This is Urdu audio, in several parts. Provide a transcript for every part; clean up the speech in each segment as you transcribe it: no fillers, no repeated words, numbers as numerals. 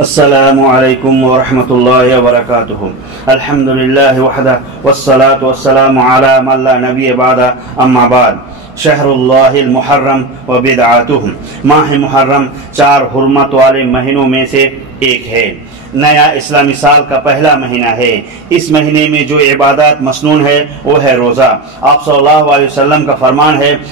السلام علیکم ورحمۃ اللہ وبرکاتہ۔ الحمد للہ وحدہ والصلاة والسلام علی من لا نبی بعدہ، اما بعد۔ شہر اللہ المحرم و بدعاتہ، ماہ محرم چار حرمت والے مہینوں میں سے ایک ہے۔ نیا اسلامی سال کا پہلا مہینہ ہے۔ اس مہینے میں جو عبادات مسنون ہے وہ ہے روزہ۔ آپ صلی اللہ علیہ وسلم کا فرمان ہے،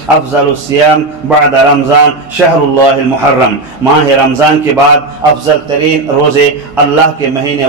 افضل الصیام بعد رمضان شہر اللہ المحرم، ماہ رمضان کے بعد افضل ترین روزے اللہ کے مہینے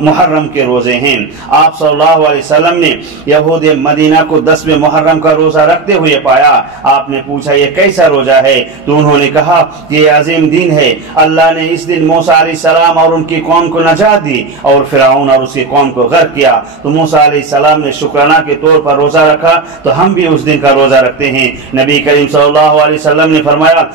محرم کے روزے ہیں۔ آپ صلی اللہ علیہ وسلم نے یہود مدینہ کو 10ویں محرم کا روزہ رکھتے ہوئے پایا۔ آپ نے پوچھا یہ کیسا روزہ ہے؟ تو انہوں نے کہا کہ یہ عظیم دین ہے، اللہ نے اس دن موسیٰ علیہ السلام اور ان کی قوم کو نجات دی اور فرعون اور اس کی قوم کو غرق کیا۔ تو موسیٰ علیہ السلام نے شکرانہ کے طور پر روزہ رکھا، تو ہم بھی اس دن کا روزہ رکھتے ہیں۔ نبی کریم صلی اللہ علیہ وسلم نے فرمایا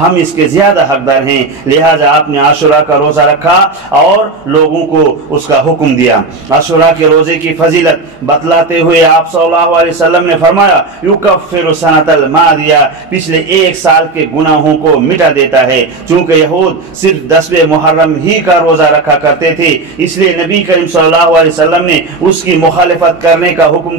ہم اس کے زیادہ حقدار ہیں، لہذا آپ نے عاشوراء کا روزہ رکھا اور لوگوں کو اس کا حکم دیا۔ عاشوراء کے روزے کی فضیلت بتلاتے ہوئے آپ صلی اللہ علیہ وسلم نے فرمایا یکفر سنۃ الماضیہ، پچھلے ایک سال کے گناہوں کو مٹا دیتا ہے۔ چونکہ یہود صرف 10ویں محرم ہی کا روزہ رکھا کرتے تھے، اس لیے نبی کریم صلی اللہ علیہ وسلم نے اس کی مخالفت کرنے کا حکم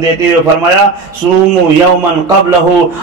دیتے ہوئے فرمایا صوموا یوما قبلہ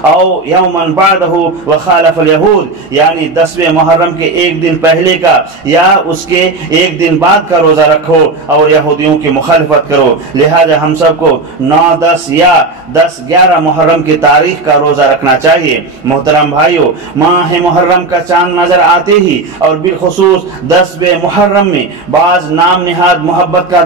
او یوما بعدہ وخالف الیہود، یعنی 10ویں محرم کے ایک دن پہلے کا یا اس کے ایک دن بعد کا روزہ رکھو اور یہودیوں کی مخالفت کرو۔ لہذا ہم سب کو 9، 10 یا 10، 11 محرم کی تاریخ کا روزہ رکھنا چاہیے۔ محترم بھائیو، ماہ محرم کا چاند نظر آتے ہی اور بالخصوص 10ویں محرم میں بعض نام نہاد محبت کا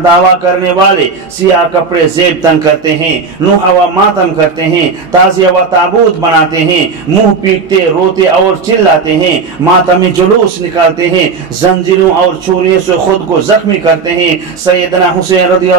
دعویٰ کرنے والے سیاہ کپڑے زیب تن کرتے ہیں، نوحہ و ماتم کرتے ہیں، تازیہ و تابوت بناتے ہیں، منہ پیٹتے، روتے اور چلاتے ہیں، ماتمی جلوس نکالتے ہیں، زنجیروں اور چھریوں سے خود کو زخمی کرتے ہیں، سیدنا حسین رضی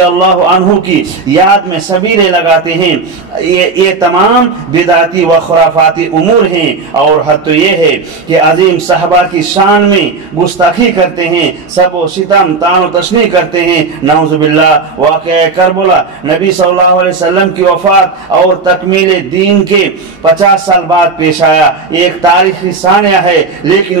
اللہ عنہ کی یاد میں سبیلے لگاتے ہیں۔ یہ تمام بدعتی و خرافاتی امور ہیں، اور حد تو یہ ہے کہ عظیم صحابہ کی شان میں گستاخی کرتے ہیں، سب و ستم، طعن و تشنیع کرتے ہیں۔ نعوذ باللہ، واقعہ کربلا نبی صلی اللہ علیہ وسلم کی وفات اور تکمیل دین کے 50 سال بعد پیش آیا، ایک تاریخی ثانیہ ہے، لیکن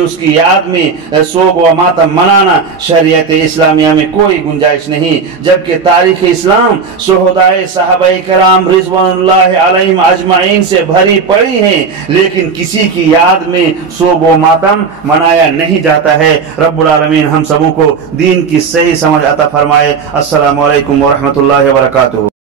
اس کی یاد میں سوگ و ماتم منانا شریعت اسلامیہ میں کوئی گنجائش نہیں، جبکہ تاریخ اسلام شہدائے صحابہ کرام رضوان اللہ علیہم اجمعین سے بھری پڑی ہیں، لیکن کسی کی یاد میں سوگ و ماتم منایا نہیں جاتا ہے۔ رب العالمین ہم سبوں کو دین کی صحیح سمجھ عطا فرمائے۔ السلام علیکم ورحمۃ اللہ وبرکاتہ۔